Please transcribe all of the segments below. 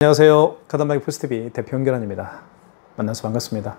안녕하세요. 카드한마기 포스트비 대표 현결환입니다. 만나서 반갑습니다.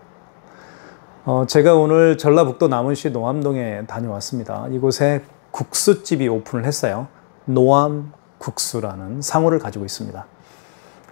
제가 오늘 전라북도 남원시 노암동에 다녀왔습니다. 이곳에 국수집이 오픈을 했어요. 노암국수라는 상호를 가지고 있습니다.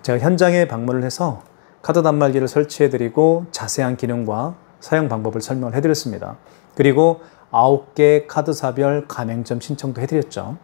제가 현장에 방문을 해서 카드 단말기를 설치해드리고 자세한 기능과 사용 방법을 설명을 해드렸습니다. 그리고 9개 카드사별 가맹점 신청도 해드렸죠.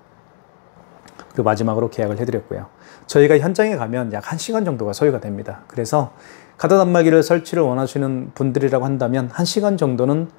그리고 마지막으로 계약을 해드렸고요. 저희가 현장에 가면 약 1시간 정도가 소요가 됩니다. 그래서 카드 단말기를 설치를 원하시는 분들이라고 한다면 1시간 정도는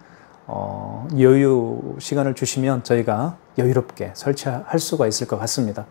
여유 시간을 주시면 저희가 여유롭게 설치할 수가 있을 것 같습니다.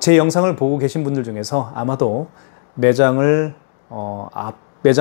제 영상을 보고 계신 분들 중에서 아마도 매장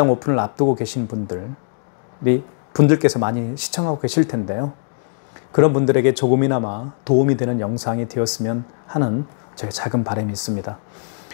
오픈을 앞두고 계신 분들께서 많이 시청하고 계실 텐데요. 그런 분들에게 조금이나마 도움이 되는 영상이 되었으면 하는 저의 작은 바람이 있습니다.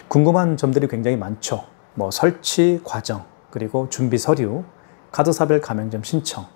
궁금한 점들이 굉장히 많죠. 설치 과정, 그리고 준비 서류, 카드사별 가맹점 신청,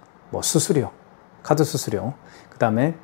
수수료, 카드 수수료, 그 다음에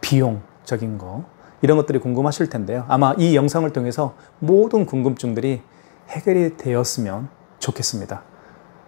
비용적인 거, 이런 것들이 궁금하실 텐데요. 아마 이 영상을 통해서 모든 궁금증들이 해결이 되었으면 좋겠습니다.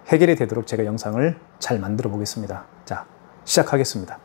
해결이 되도록 제가 영상을 잘 만들어 보겠습니다. 자, 시작하겠습니다.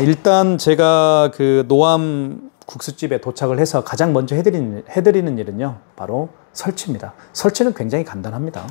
일단 제가 그 노암 국수집에 도착을 해서 가장 먼저 해드리는 일은요, 바로 설치입니다. 설치는 굉장히 간단합니다.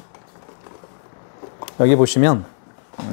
여기 보시면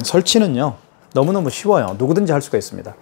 설치는요, 너무너무 쉬워요. 누구든지 할 수가 있습니다.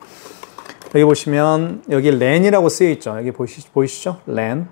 여기 보시면 여기 랜이라고 쓰여 있죠. 여기 보이시죠? 랜.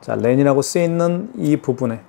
자, 랜이라고 쓰여 있는 이 부분에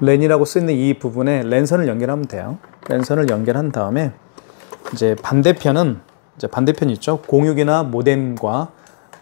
랜선을 연결하면 돼요. 랜선을 연결한 다음에 이제 반대편 있죠. 공유기나 모뎀과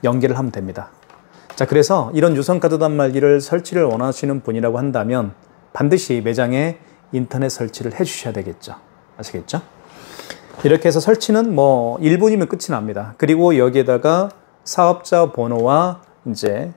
연결을 하면 됩니다. 자, 그래서 이런 유선카드 단말기를 설치를 원하시는 분이라고 한다면 반드시 매장에 인터넷 설치를 해 주셔야 되겠죠. 아시겠죠? 이렇게 해서 설치는 1분이면 끝이 납니다. 그리고 여기에다가 사업자 번호와 이제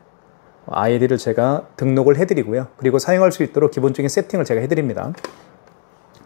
아이디를 제가 등록을 해드리고요. 그리고 사용할 수 있도록 기본적인 세팅을 제가 해드립니다.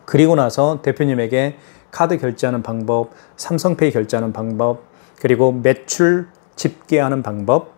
그리고 나서 대표님에게 카드 결제하는 방법, 삼성페이 결제하는 방법, 그리고 매출 집계하는 방법,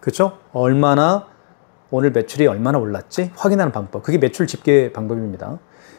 그렇죠? 오늘 매출이 얼마나 올랐지? 확인하는 방법. 그게 매출 집계 방법입니다.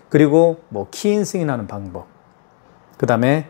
그리고 키인 승인하는 방법, 그 다음에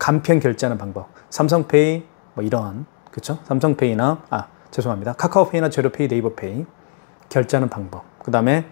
간편 결제하는 방법, 삼성페이 이러한, 그렇죠? 삼성페이나 죄송합니다. 카카오페이나 제로페이, 네이버페이 결제하는 방법. 그 다음에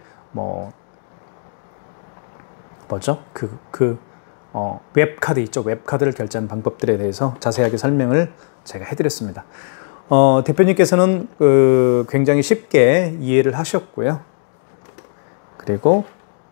웹카드 있죠. 웹카드를 결제하는 방법들에 대해서 자세하게 설명을 제가 해드렸습니다. 대표님께서는 굉장히 쉽게 이해를 하셨고요. 그리고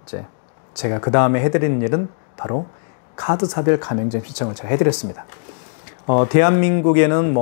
이제 제가 그 다음에 해드리는 일은 바로 카드사별 가맹점 신청을 제가 해드렸습니다. 대한민국에는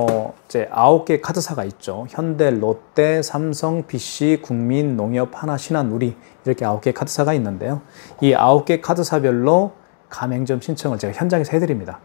이제 9개 카드사가 있죠. 현대, 롯데, 삼성, BC, 국민, 농협, 하나, 신한, 우리 이렇게 9개 카드사가 있는데요. 이 9개 카드사별로 가맹점 신청을 제가 현장에서 해드립니다.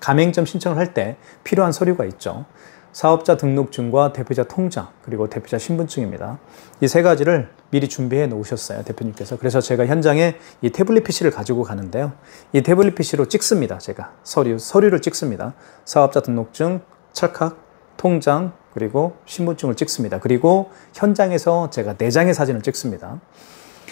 가맹점 신청을 할 때 필요한 서류가 있죠. 사업자 등록증과 대표자 통장, 그리고 대표자 신분증입니다. 이 세 가지를 미리 준비해 놓으셨어요, 대표님께서. 그래서 제가 현장에 이 태블릿 PC를 가지고 가는데요. 이 태블릿 PC로 찍습니다. 제가 서류를 찍습니다. 사업자 등록증, 찰칵, 통장, 그리고 신분증을 찍습니다. 그리고 현장에서 제가 4장의 사진을 찍습니다.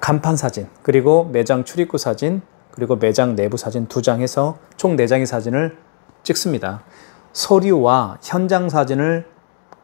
간판 사진, 그리고 매장 출입구 사진, 그리고 매장 내부 사진 2장 해서 총 4장의 사진을 찍습니다. 서류와 현장 사진을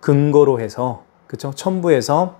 근거로 해서, 그쵸? 첨부해서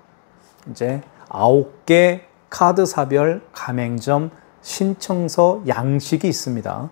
이제 9개 카드사별 가맹점 신청서 양식이 있습니다.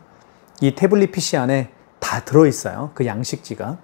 이 태블릿 PC 안에 다 들어있어요. 그 양식지가.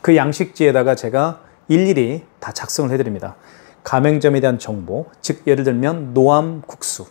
그 양식지에다가 제가 일일이 다 작성을 해드립니다. 가맹점에 대한 정보, 즉 예를 들면 노암국수,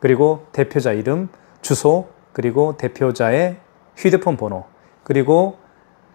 그리고 대표자 이름, 주소, 그리고 대표자의 휴대폰 번호, 그리고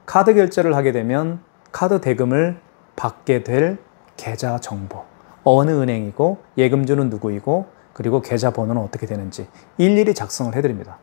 카드 결제를 하게 되면 카드 대금을 받게 될 계좌 정보, 어느 은행이고 예금주는 누구이고 그리고 계좌 번호는 어떻게 되는지 일일이 작성을 해드립니다.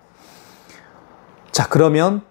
자, 그러면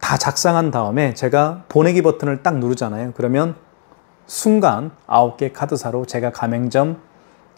다 작성한 다음에 제가 보내기 버튼을 딱 누르잖아요. 그러면 순간 9개 카드사로 제가 가맹점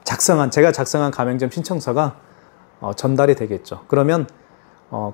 제가 작성한 가맹점 신청서가 전달이 되겠죠. 그러면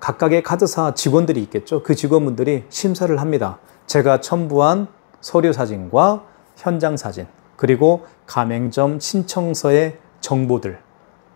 각각의 카드사 직원들이 있겠죠. 그 직원분들이 심사를 합니다. 제가 첨부한 서류 사진과 현장 사진, 그리고 가맹점 신청서의 정보들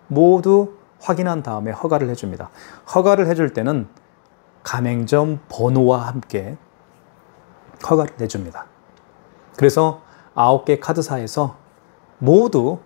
모두 확인한 다음에 허가를 해줍니다. 허가를 해줄 때는 가맹점 번호와 함께 허가를 내줍니다. 그래서 9개 카드사에서 모두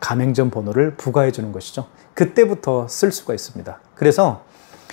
가맹점 번호를 부과해 주는 것이죠. 그때부터 쓸 수가 있습니다. 그래서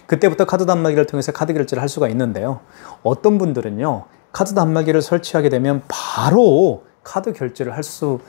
그때부터 카드 단말기를 통해서 카드 결제를 할 수가 있는데요. 어떤 분들은요, 카드 단말기를 설치하게 되면 바로 카드 결제를 할 수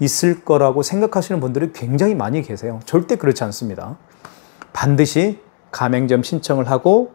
있을 거라고 생각하시는 분들이 굉장히 많이 계세요. 절대 그렇지 않습니다. 반드시 가맹점 신청을 하고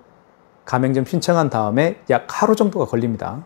가맹점 신청한 다음에 약 하루 정도가 걸립니다.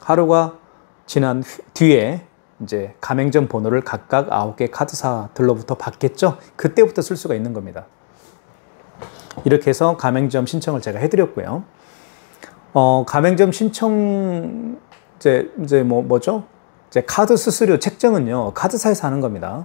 하루가 지난 뒤에 이제 가맹점 번호를 각각 9개 카드사들로부터 받겠죠. 그때부터 쓸 수가 있는 겁니다. 이렇게 해서 가맹점 신청을 제가 해드렸고요. 가맹점 신청 이제 카드 수수료 책정은요, 카드사에서 하는 겁니다.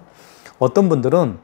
어떤 분들은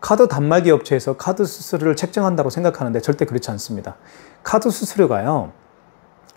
카드 단말기 업체에서 카드 수수료를 책정한다고 생각하는데 절대 그렇지 않습니다. 카드 수수료가요,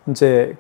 이제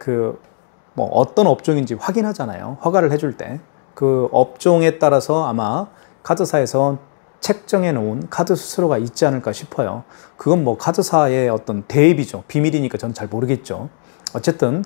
어떤 업종인지 확인하잖아요. 허가를 해줄 때. 그 업종에 따라서 아마 카드사에서 책정해 놓은 카드 수수료가 있지 않을까 싶어요. 그건 뭐 카드사의 어떤 대입이죠. 비밀이니까 저는 잘 모르겠죠. 어쨌든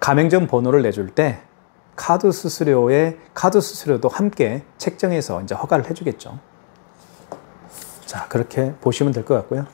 가맹점 번호를 내줄 때 카드 수수료도 함께 책정해서 이제 허가를 해주겠죠. 자, 그렇게 보시면 될 것 같고요.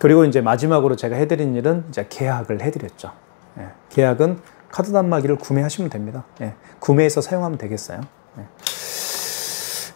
그리고 이제 마지막으로 제가 해드린 일은 이제 계약을 해드렸죠. 예, 계약은 카드 단말기를 구매하시면 됩니다. 예, 구매해서 사용하면 되겠어요. 예.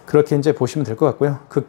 그렇게 이제 보시면 될 것 같고요. 그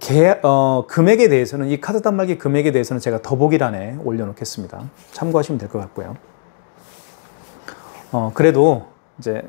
금액에 대해서는, 이 카드 단말기 금액에 대해서는 제가 더보기란에 올려놓겠습니다. 참고하시면 될 것 같고요. 그래도 이제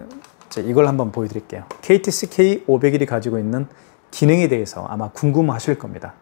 이걸 한번 보여드릴게요. KTC K501이 가지고 있는 기능에 대해서 아마 궁금하실 겁니다.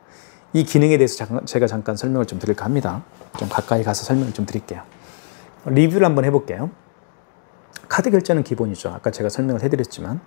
이 기능에 대해서 제가 잠깐 설명을 좀 드릴까 합니다. 좀 가까이 가서 설명을 좀 드릴게요. 리뷰를 한번 해볼게요. 카드 결제는 기본이죠. 아까 제가 설명을 해드렸지만,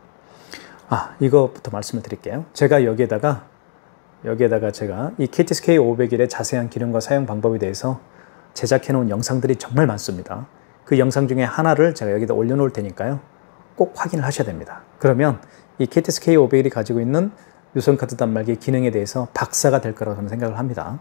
이거부터 말씀을 드릴게요. 제가 여기에다가 제가 이 KTC K501의 자세한 기능과 사용 방법에 대해서 제작해 놓은 영상들이 정말 많습니다. 그 영상 중에 하나를 제가 여기다 올려놓을 테니까요. 꼭 확인을 하셔야 됩니다. 그러면 이 KTC K501이 가지고 있는 유선카드 단말기 기능에 대해서 박사가 될 거라고 저는 생각을 합니다.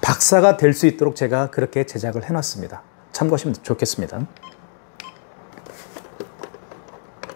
박사가 될 수 있도록 제가 그렇게 제작을 해놨습니다. 참고하시면 좋겠습니다.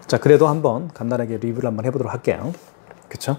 자, 그래도 한번 간단하게 리뷰를 한번 해보도록 할게요. 그쵸?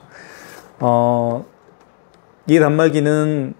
이 단말기는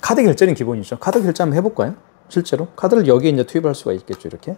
카드 결제는 기본이죠. 카드 결제 한번 해볼까요? 실제로 카드를 여기에 이제 투입할 수가 있겠죠. 이렇게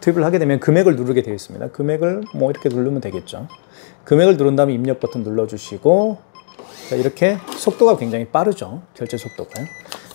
투입을 하게 되면 금액을 누르게 되어 있습니다. 금액을 뭐 이렇게 누르면 되겠죠. 금액을 누른 다음에 입력 버튼 눌러주시고, 자, 이렇게 속도가 굉장히 빠르죠. 결제 속도가요.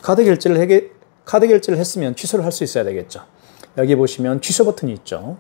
카드 결제를 했으면 취소를 할 수 있어야 되겠죠. 여기 보시면 취소 버튼이 있죠.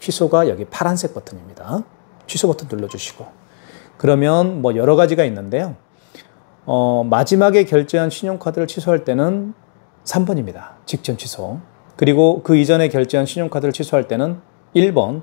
취소가 여기 파란색 버튼입니다. 취소 버튼 눌러주시고, 그러면 뭐 여러 가지가 있는데요. 마지막에 결제한 신용카드를 취소할 때는 3번입니다. 직전 취소. 그리고 그 이전에 결제한 신용카드를 취소할 때는 1번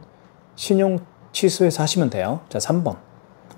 신용 취소해서 하시면 돼요. 자, 3번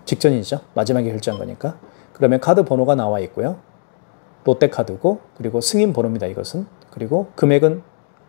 직전이죠. 마지막에 결제한 거니까. 그러면 카드 번호가 나와 있고요. 롯데카드고, 그리고 승인 번호입니다. 이것은. 그리고 금액은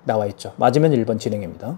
나와 있죠. 맞으면 1번 진행입니다.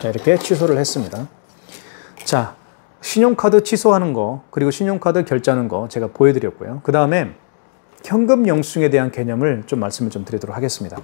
자, 이렇게 취소를 했습니다. 자, 신용카드 취소하는 거, 그리고 신용카드 결제하는 거 제가 보여드렸고요. 그 다음에 현금 영수증에 대한 개념을 좀 말씀을 좀 드리도록 하겠습니다.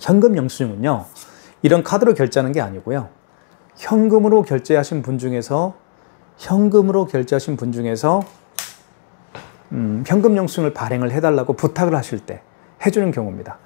현금 영수증은요, 이런 카드로 결제하는 게 아니고요. 현금으로 결제하신 분 중에서 현금 영수증을 발행을 해달라고 부탁을 하실 때 해주는 경우입니다.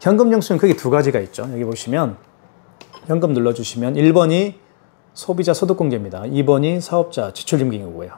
현금 영수증 크게 두 가지가 있죠. 여기 보시면 현금 눌러주시면 1번이 소비자 소득공제입니다. 2번이 사업자 지출증빙이고요.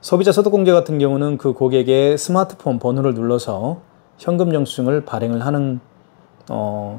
소비자 소득공제 같은 경우는 그 고객의 스마트폰 번호를 눌러서 현금 영수증을 발행을 하는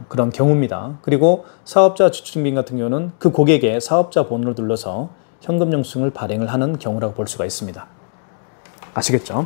그런 경우입니다. 그리고 사업자 지출증빙 같은 경우는 그 고객의 사업자 번호를 눌러서 현금 영수증을 발행을 하는 경우라고 볼 수가 있습니다. 아시겠죠?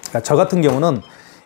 그러니까 저 같은 경우는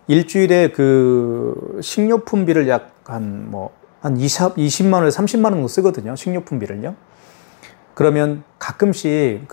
일주일에 그 식료품비를 약 한 20만 원에서 30만 원 정도 쓰거든요. 식료품비를요. 그러면 가끔씩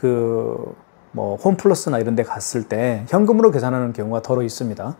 홈플러스나 이런 데 갔을 때 현금으로 계산하는 경우가 더러 있습니다.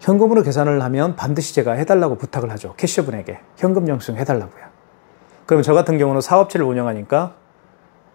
현금으로 계산을 하면 반드시 제가 해달라고 부탁을 하죠. 캐셔분에게 현금 영수증 해달라고요. 그러면 저 같은 경우는 사업체를 운영하니까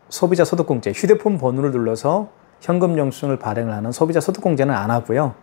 소비자 소득공제, 휴대폰 번호를 눌러서 현금 영수증을 발행을 하는 소비자 소득공제는 안 하고요.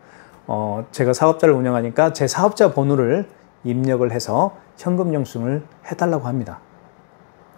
제가 사업자를 운영하니까 제 사업자 번호를 입력을 해서 현금 영수증을 해달라고 합니다.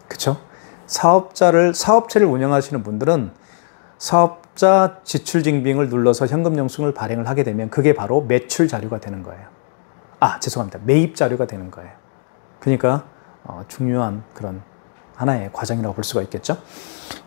그쵸? 사업체를 운영하시는 분들은 사업자 지출증빙을 눌러서 현금 영수증을 발행을 하게 되면 그게 바로 매출 자료가 되는 거예요. 죄송합니다. 매입 자료가 되는 거예요. 그러니까 중요한 그런 하나의 과정이라고 볼 수가 있겠죠.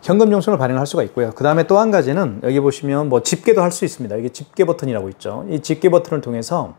현금 영수증을 발행할 수가 있고요. 그 다음에 또 한 가지는 여기 보시면 집계도 할 수 있습니다. 이게 집계 버튼이라고 있죠. 이 집계 버튼을 통해서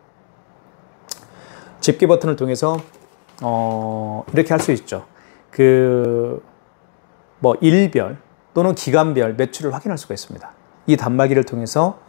이렇게 할 수 있죠. 일별 또는 기간별 매출을 확인할 수가 있습니다. 이 단말기를 통해서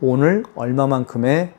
오늘 얼마만큼의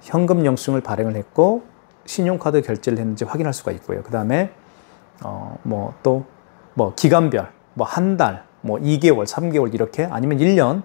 현금 영수증을 발행을 했고 신용카드 결제를 했는지 확인할 수가 있고요. 그 다음에 기간별 한 달, 2개월, 3개월 이렇게 아니면 1년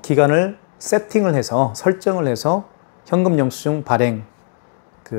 기간을 세팅을 해서 설정을 해서 현금 영수증 발행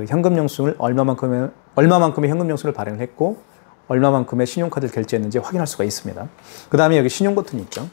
현금 영수증을 얼마만큼의 현금 영수증을 발행을 했고 얼마만큼의 신용카드를 결제했는지 확인할 수가 있습니다. 그 다음에 여기 신용 버튼이 있죠.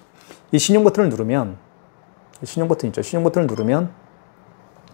이 신용 버튼을 누르면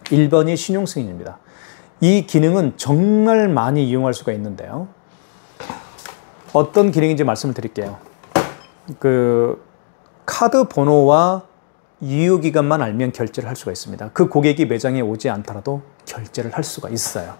1번이 신용 승인입니다. 이 기능은 정말 많이 이용할 수가 있는데요. 어떤 기능인지 말씀을 드릴게요. 카드 번호와 유효기간만 알면 결제를 할 수가 있습니다. 그 고객이 매장에 오지 않더라도 결제를 할 수가 있어요.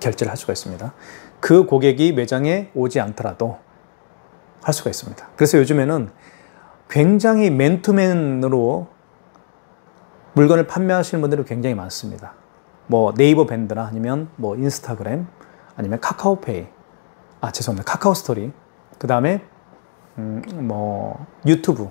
결제를 할 수가 있습니다. 그 고객이 매장에 오지 않더라도 할 수가 있습니다. 그래서 요즘에는 굉장히 맨투맨으로 물건을 판매하시는 분들이 굉장히 많습니다. 네이버 밴드나 아니면 인스타그램 아니면 카카오페이, 카카오 스토리, 그 다음에 유튜브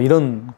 이런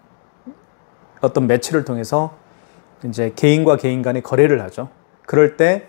어떤 매체를 통해서 이제 개인과 개인 간의 거래를 하죠. 그럴 때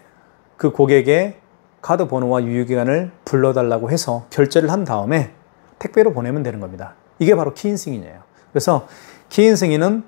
그 고객의 카드 번호와 유효기간을 불러달라고 해서 결제를 한 다음에 택배로 보내면 되는 겁니다. 이게 바로 키인 승인이에요. 그래서 키인 승인은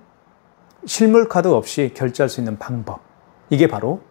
실물 카드 없이 결제할 수 있는 방법. 이게 바로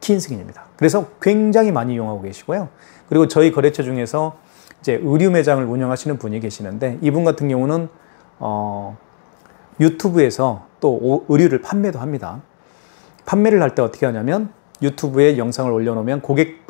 키인 승인입니다. 그래서 굉장히 많이 이용하고 계시고요. 그리고 저희 거래처 중에서 이제 의류 매장을 운영하시는 분이 계시는데 이분 같은 경우는 유튜브에서 또 의류를 판매도 합니다. 판매를 할 때 어떻게 하냐면 유튜브에 영상을 올려놓으면 고객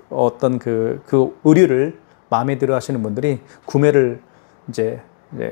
그 의류를 마음에 들어 하시는 분들이 구매를 이제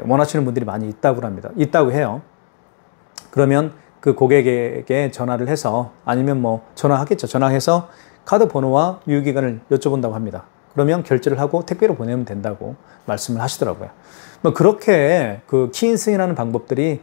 원하시는 분들이 많이 있다고 해요. 그러면 그 고객에게 전화를 해서 아니면 전화하겠죠. 전화해서 카드 번호와 유효기간을 여쭤본다고 합니다. 그러면 결제를 하고 택배로 보내면 된다고 말씀을 하시더라고요. 그렇게 키인 승인하는 방법들이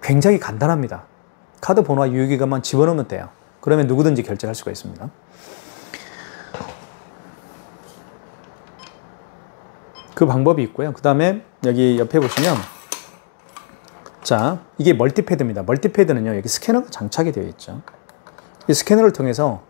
굉장히 간단합니다. 카드 번호와 유효기간만 집어넣으면 돼요. 그러면 누구든지 결제할 수가 있습니다. 그 방법이 있고요. 그 다음에 여기 옆에 보시면 이게 멀티패드입니다. 멀티패드는요, 여기 스캐너가 장착이 되어 있죠. 이 스캐너를 통해서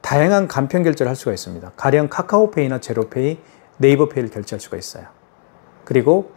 다양한 간편 결제를 할 수가 있습니다. 가령 카카오페이나 제로페이, 네이버페이를 결제할 수가 있어요. 그리고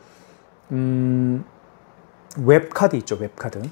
웹카드 있죠, 웹카드.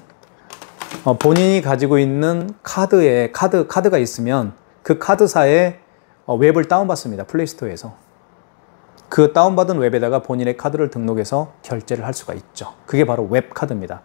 본인이 가지고 있는 카드가 있으면 그 카드사의 웹을 다운받습니다. 플레이스토어에서. 그 다운받은 웹에다가 본인의 카드를 등록해서 결제를 할 수가 있죠. 그게 바로 웹카드입니다.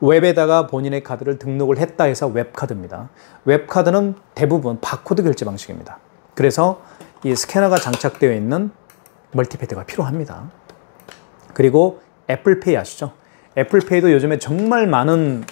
웹에다가 본인의 카드를 등록을 했다 해서 웹카드입니다. 웹카드는 대부분 바코드 결제 방식입니다. 그래서 이 스캐너가 장착되어 있는 멀티패드가 필요합니다. 그리고 애플페이 아시죠? 애플페이도 요즘에 정말 많은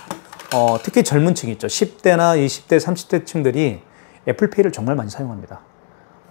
특히 젊은 층이 있죠. 10대나 20대, 30대 층들이 애플페이를 정말 많이 사용합니다.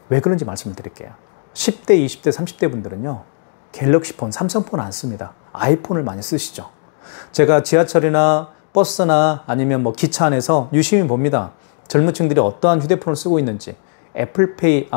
왜 그런지 말씀을 드릴게요. 10대, 20대, 30대 분들은요, 갤럭시폰, 삼성폰 안 씁니다. 아이폰을 많이 쓰시죠. 제가 지하철이나 버스나 아니면 기차 안에서 유심히 봅니다. 젊은 층들이 어떠한 휴대폰을 쓰고 있는지. 애플페이,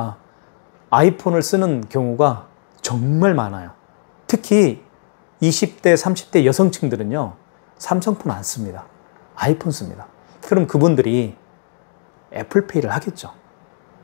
아이폰을 쓰는 경우가 정말 많아요. 특히 20대, 30대 여성층들은요, 삼성폰 안 씁니다. 아이폰 씁니다. 그럼 그분들이 애플페이를 하겠죠.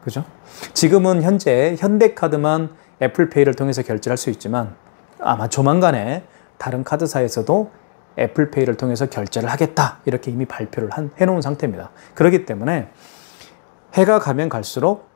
그죠? 지금은 현재 현대카드만 애플페이를 통해서 결제할 수 있지만 아마 조만간에 다른 카드사에서도 애플페이를 통해서 결제를 하겠다. 이렇게 이미 발표를 해놓은 상태입니다. 그렇기 때문에 해가 가면 갈수록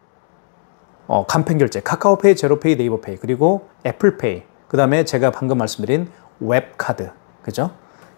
간편 결제, 카카오페이, 제로페이, 네이버페이, 그리고 애플페이, 그 다음에 제가 방금 말씀드린 웹카드, 그죠?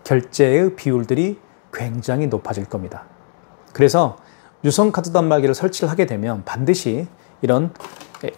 결제의 비율들이 굉장히 높아질 겁니다. 그래서 유선카드 단말기를 설치를 하게 되면 반드시 이런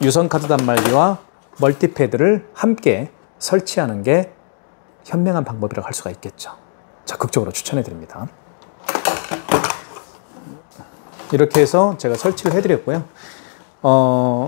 유선카드 단말기와 멀티패드를 함께 설치하는 게 현명한 방법이라고 할 수가 있겠죠. 적극적으로 추천해 드립니다. 이렇게 해서 제가 설치를 해 드렸고요.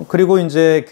그리고 이제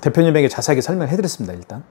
대표님에게 자세하게 설명해 드렸습니다, 일단.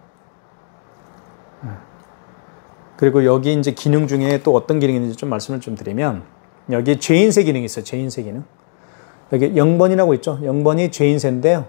그리고 여기 이제 기능 중에 또 어떤 기능이 있는지 좀 말씀을 좀 드리면, 여기 죄인세 기능이 있어요. 죄인세 기능. 여기 0번이라고 있죠. 0번이 죄인세인데요.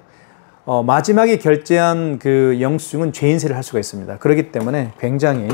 마지막에 결제한 그 영수증은 죄인세를 할 수가 있습니다. 그렇기 때문에 굉장히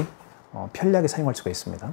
편리하게 사용할 수가 있습니다.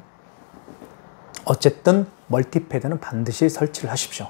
어쨌든 멀티패드는 반드시 설치를 하십시오.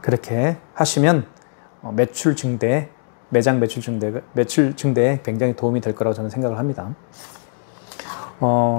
그렇게 하시면 매출 증대, 매장 매출 증대에 굉장히 도움이 될 거라고 저는 생각을 합니다.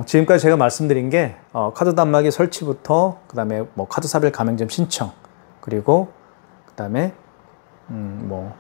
지금까지 제가 말씀드린 게 카드 단말기 설치부터 그 다음에 뭐 카드사별 가맹점 신청, 그리고 그 다음에 뭐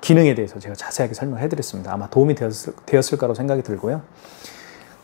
기능에 대해서 제가 자세하게 설명해 드렸습니다. 아마 도움이 되었을 거라고 생각이 들고요.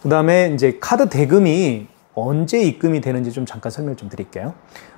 그 다음에 이제 카드 대금이 언제 입금이 되는지 좀 잠깐 설명을 좀 드릴게요.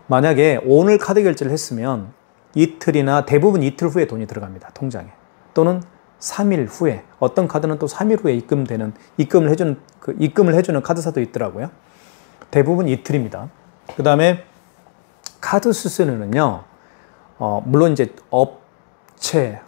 만약에 오늘 카드 결제를 했으면 이틀이나 대부분 이틀 후에 돈이 들어갑니다. 통장에. 또는 3일 후에, 어떤 카드는 또 3일 후에 입금을 해주는 카드사도 있더라고요. 대부분 이틀입니다. 그 다음에 카드 수수료는요, 물론 이제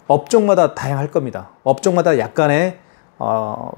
업종마다 다양할 겁니다. 업종마다 약간의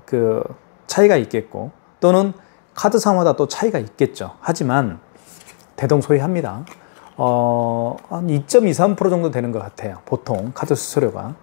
그 차이가 있겠고, 또는 카드사마다 또 차이가 있겠죠. 하지만 대동소이합니다. 한 2.23% 정도 되는 것 같아요. 보통 카드 수수료가.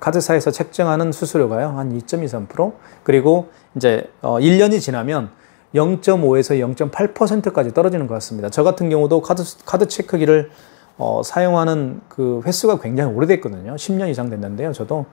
카드사에서 책정하는 수수료가요, 한 2.23%. 그리고 이제 1년이 지나면 0.5에서 0.8%까지 떨어지는 것 같습니다. 저 같은 경우도 카드 체크기를 사용하는 그 횟수가 굉장히 오래됐거든요. 10년 이상 됐는데요. 저도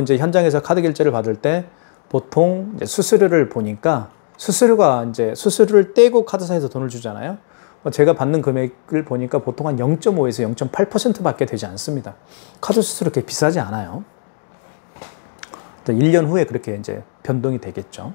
이제 현장에서 카드 결제를 받을 때 보통 이제 수수료를 보니까 수수료를 떼고 카드사에서 돈을 주잖아요. 제가 받는 금액을 보니까 보통 한 0.5에서 0.8%밖에 되지 않습니다. 카드 수수료 그렇게 비싸지 않아요. 1년 후에 그렇게 이제 변동이 되겠죠.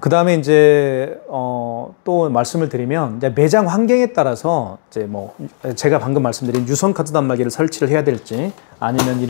그 다음에 이제 또 말씀을 드리면, 이제 매장 환경에 따라서 이제 뭐 제가 방금 말씀드린 유선 카드 단말기를 설치를 해야 될지, 아니면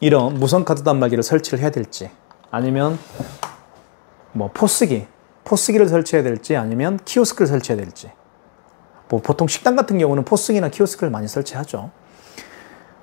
이런 무선 카드 단말기를 설치를 해야 될지, 아니면 뭐 포스기를 설치해야 될지, 아니면 키오스크를 설치해야 될지. 뭐 보통 식당 같은 경우는 포스기나 키오스크를 많이 설치하죠.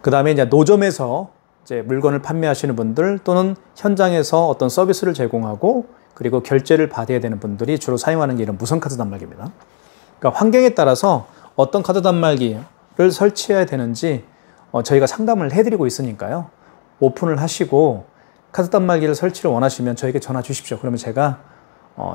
그 다음에 이제 노점에서 이제 물건을 판매하시는 분들, 또는 현장에서 어떤 서비스를 제공하고 그리고 결제를 받아야 되는 분들이 주로 사용하는 게 이런 무선 카드 단말기입니다. 그러니까 환경에 따라서 어떤 카드 단말기를 설치해야 되는지 저희가 상담을 해드리고 있으니까요. 오픈을 하시고 카드 단말기를 설치를 원하시면 저에게 전화 주십시오. 그러면 제가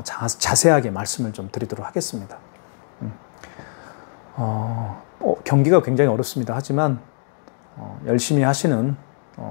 자세하게 말씀을 좀 드리도록 하겠습니다. 경기가 굉장히 어렵습니다. 하지만 열심히 하시는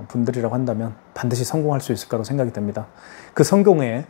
분들이라고 한다면 반드시 성공할 수 있을 거라고 생각이 됩니다. 그 성공에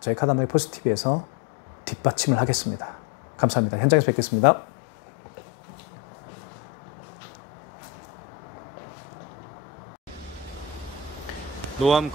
저희 카드단말기 포스TV에서 뒷받침을 하겠습니다. 감사합니다. 현장에서 뵙겠습니다.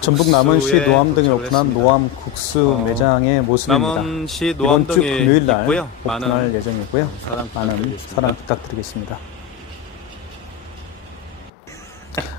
전북 남원시 노암동에 오픈한 노암국수 매장의 모습입니다. 남원시 이번 주 노암동에 금요일 날 있고요. 오픈할 예정이고요. 많은 사랑 부탁드리겠습니다. 부탁드리겠습니다.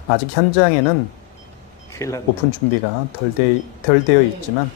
아직 현장에는 오픈 준비가 덜 되어 있지만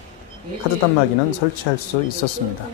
카드 단말기는 설치할 수 있었습니다.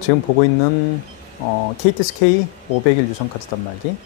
지금 보고 있는 KTSK 500일 유선 카드 단말기,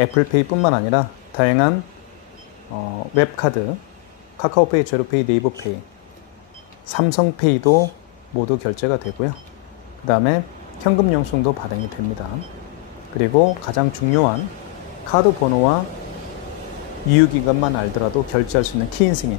애플페이뿐만 아니라 다양한 웹카드, 카카오페이, 제로페이, 네이버페이, 삼성페이도 모두 결제가 되고요. 그 다음에 현금 영수증도 발행이 됩니다. 그리고 가장 중요한 카드 번호와 이유기간만 알더라도 결제할 수 있는 키인승인,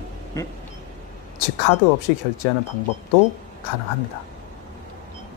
즉 카드 없이 결제하는 방법도 가능합니다.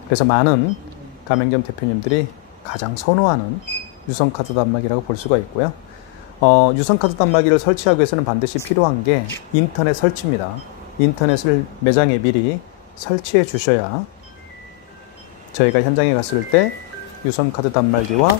그래서 많은 가맹점 대표님들이 가장 선호하는 유선카드 단말기라고 볼 수가 있고요. 유선카드 단말기를 설치하기 위해서는 반드시 필요한 게 인터넷 설치입니다. 인터넷을 매장에 미리 설치해 주셔야 저희가 현장에 갔을 때 유선카드 단말기와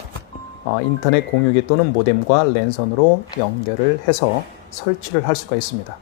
인터넷 공유기 또는 모뎀과 랜선으로 연결을 해서 설치를 할 수가 있습니다.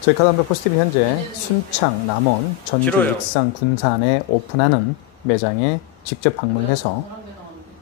저희 카드한배 포스티비 현재 순창, 남원, 전주, 익산, 군산에 오픈하는 매장에 직접 방문해서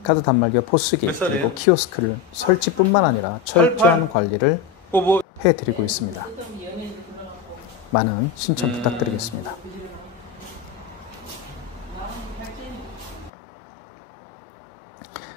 카드 단말기와 포스기 그리고 키오스크를 설치뿐만 아니라 철저한 관리를 해드리고 있습니다. 많은 신청 부탁드리겠습니다.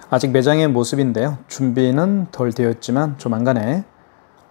아직 매장의 모습인데요. 준비는 덜 되었지만 조만간에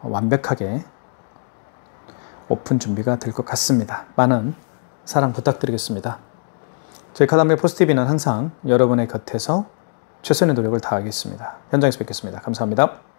완벽하게 오픈 준비가 될 것 같습니다. 많은 사랑 부탁드리겠습니다. 저희 카드한배 포스티비는 항상 여러분의 곁에서 최선의 노력을 다하겠습니다. 현장에서 뵙겠습니다. 감사합니다.